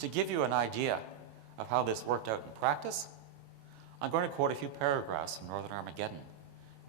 To give you an idea of how this worked out in practice, I'm going to quote a few paragraphs from Northern Armageddon.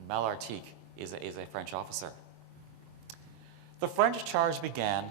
MacLeod is a French officer. The French charge began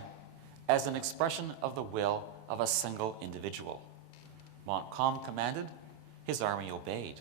as an expression of the will of a single individual. Montcalm commanded, his army obeyed.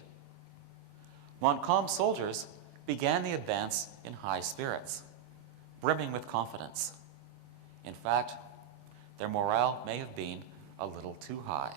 Montcalm's soldiers began the advance in high spirits, brimming with confidence. In fact, their morale may have been a little too high.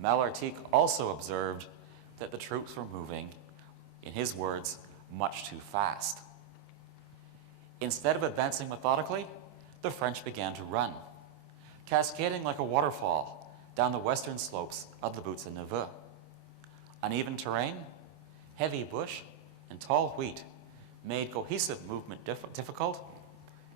MacLeod also observed that the troops were moving, in his words, much too fast. Instead of advancing methodically, the French began to run, cascading like a waterfall down the western slopes of the Buttes-et-Neveus. Uneven terrain, heavy bush, and tall wheat made cohesive movement difficult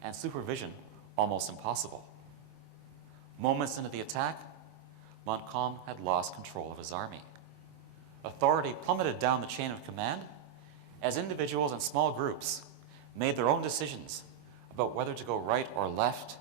and supervision almost impossible. Moments into the attack, Montcalm had lost control of his army. Authority plummeted down the chain of command as individuals and small groups made their own decisions about whether to go right or left,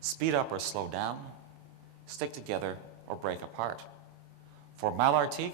speed up or slow down, stick together or break apart. For MacLeod,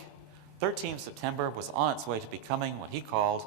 13 September was on its way to becoming what he called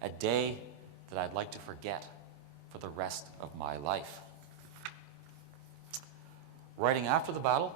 a day that I'd like to forget for the rest of my life. Writing after the battle,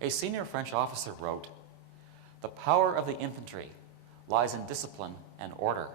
a senior French officer wrote, "The power of the infantry lies in discipline and order.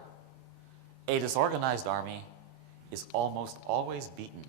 A disorganized army is almost always beaten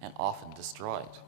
and often destroyed."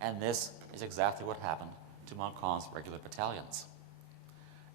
And this is exactly what happened to Montcalm's regular battalions.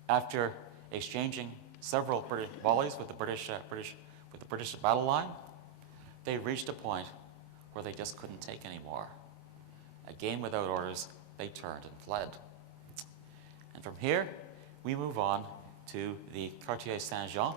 After exchanging several British volleys with the British battle line, they reached a point where they just couldn't take any more. Again, without orders, they turned and fled. And from here, we move on to the Quartier Saint-Jean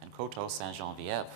and Coteau Saint-Geneviève.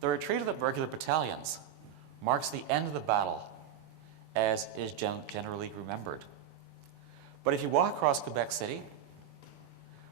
The retreat of the regular battalions marks the end of the battle as it is generally remembered. But if you walk across Quebec City,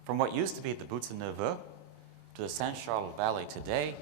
from what used to be the Buttes-et-Neveus to the Saint-Charles Valley today,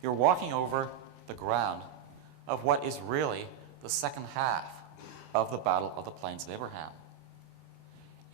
you're walking over the ground of what is really the second half of the Battle of the Plains of Abraham.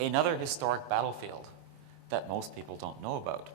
Another historic battlefield that most people don't know about.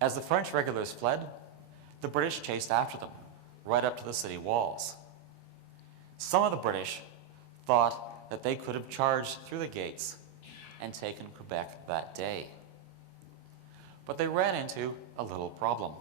As the French regulars fled, the British chased after them, right up to the city walls. Some of the British thought that they could have charged through the gates and taken Quebec that day. But they ran into a little problem.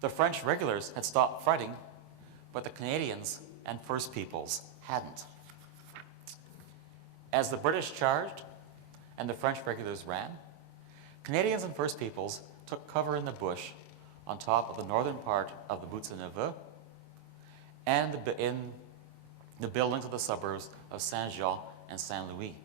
The French regulars had stopped fighting, but the Canadians and First Peoples hadn't. As the British charged and the French regulars ran, Canadians and First Peoples took cover in the bush on top of the northern part of the Buttes-et-Neveus and in the buildings of the suburbs of Saint-Jean and Saint-Louis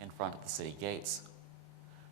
in front of the city gates.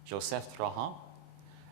Joseph Trahan,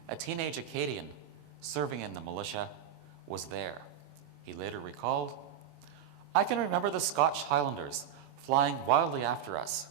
a teenage Acadian serving in the militia, was there. He later recalled, "I can remember the Scotch Highlanders flying wildly after us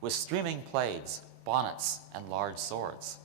with streaming plaids, bonnets, and large swords,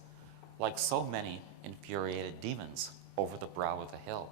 like so many infuriated demons over the brow of the hill.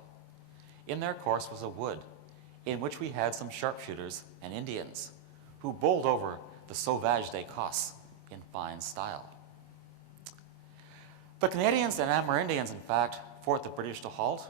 In their course was a wood in which we had some sharpshooters and Indians who bowled over the Sauvage des Cosses in fine style." The Canadians and Amerindians, in fact, forced the British to halt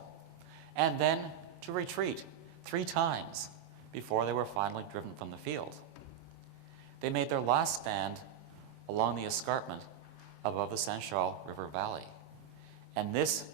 and then to retreat 3 times before they were finally driven from the field. They made their last stand along the escarpment above the Saint Charles River Valley. And this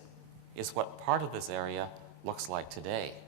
is what part of this area looks like today.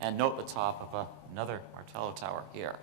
And note the top of another Martello Tower here.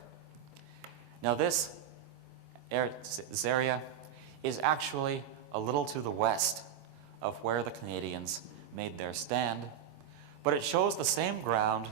Now this area is actually a little to the west of where the Canadians made their stand, but it shows the same ground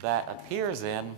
that appears in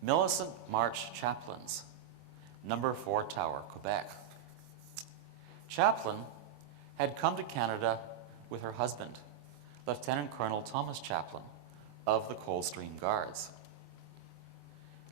Millicent March Chaplin's number 4 Tower, Quebec. Chaplin had come to Canada with her husband, Lieutenant Colonel Thomas Chaplin of the Coldstream Guards.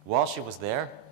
While she was there,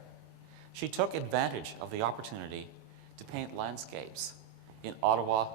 she took advantage of the opportunity to paint landscapes in Ottawa,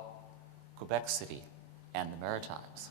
Quebec City, and the Maritimes.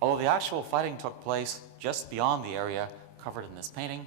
Although the actual fighting took place just beyond the area covered in this painting,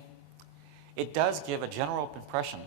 it does give a general impression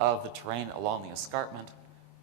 of the terrain along the escarpment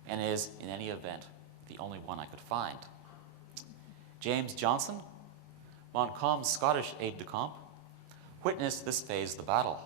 and is, in any event, the only one I could find. James Johnson, Montcalm's Scottish aide-de-camp, witnessed this phase of the battle.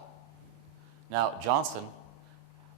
Now, Johnson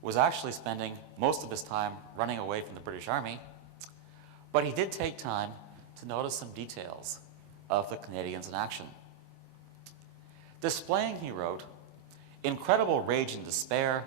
was actually spending most of his time running away from the British Army, but he did take time to notice some details of the Canadians in action. Displaying, he wrote, incredible rage and despair,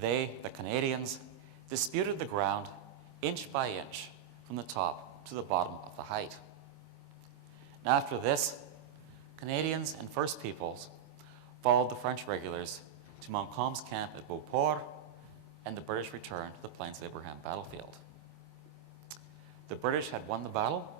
they, the Canadians, disputed the ground inch by inch from the top to the bottom of the height. And after this, Canadians and First Peoples followed the French regulars to Montcalm's camp at Beauport, and the British returned to the Plains of Abraham battlefield. The British had won the battle,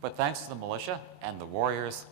but thanks to the militia and the warriors,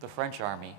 the French army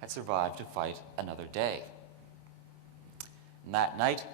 had survived to fight another day. And that night,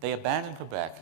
they abandoned Quebec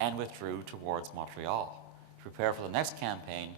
and withdrew towards Montreal to prepare for the next campaign,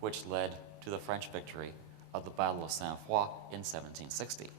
which led to the French victory of the Battle of Saint-Foy in 1760.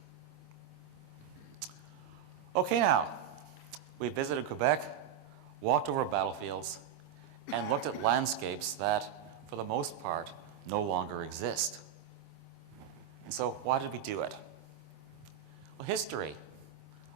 Okay, now, we visited Quebec, walked over battlefields, and looked at landscapes that, for the most part, no longer exist. And so, why did we do it? Well, history,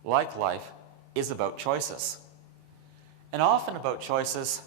like life, is about choices, and often about choices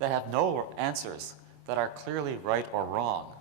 that have no answers that are clearly right or wrong,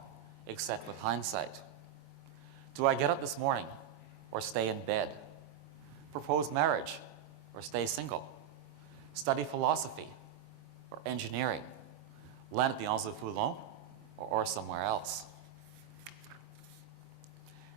except with hindsight. Do I get up this morning or stay in bed? Propose marriage or stay single? Study philosophy or engineering? Land at the Anse du Foulon or somewhere else?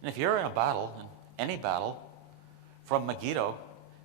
And if you're in a battle, in any battle, from Megiddo,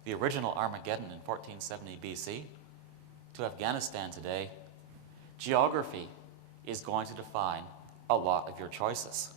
the original Armageddon in 1470 BC, to Afghanistan today, geography is going to define a lot of your choices.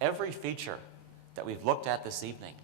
Every feature that we've looked at this evening,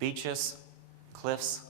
beaches, cliffs,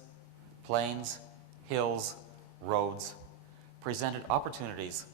plains, hills, roads, presented opportunities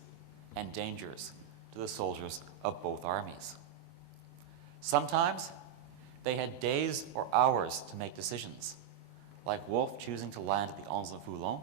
and dangers to the soldiers of both armies. Sometimes they had days or hours to make decisions, like Wolfe choosing to land at the Anse du Foulon,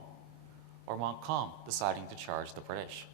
or Montcalm deciding to charge the British.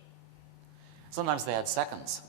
Sometimes they had seconds,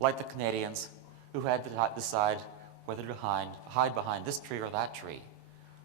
like the Canadians who had to decide whether to hide behind this tree or that tree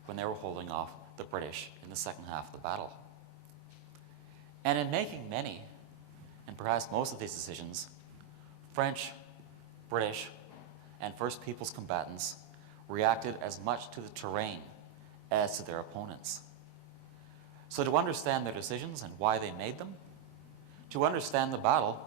when they were holding off the British in the second half of the battle. And in making many, and perhaps most of these decisions, French, British, and First Peoples combatants reacted as much to the terrain as to their opponents. So to understand their decisions and why they made them, to understand the battle,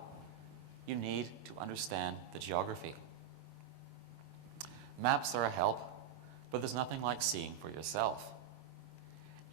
you need to understand the geography. Maps are a help, but there's nothing like seeing for yourself.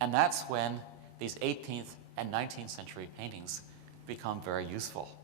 And that's when these 18th and 19th century paintings become very useful.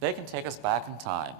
They can take us back in time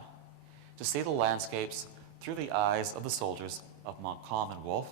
to see the landscapes through the eyes of the soldiers of Montcalm and Wolfe,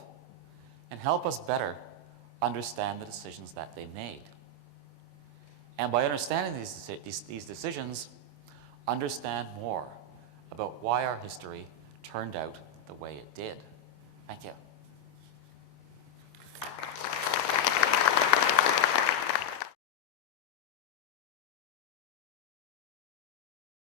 and help us better understand the decisions that they made. And by understanding these decisions, understand more about why our history turned out the way it did. Thank you.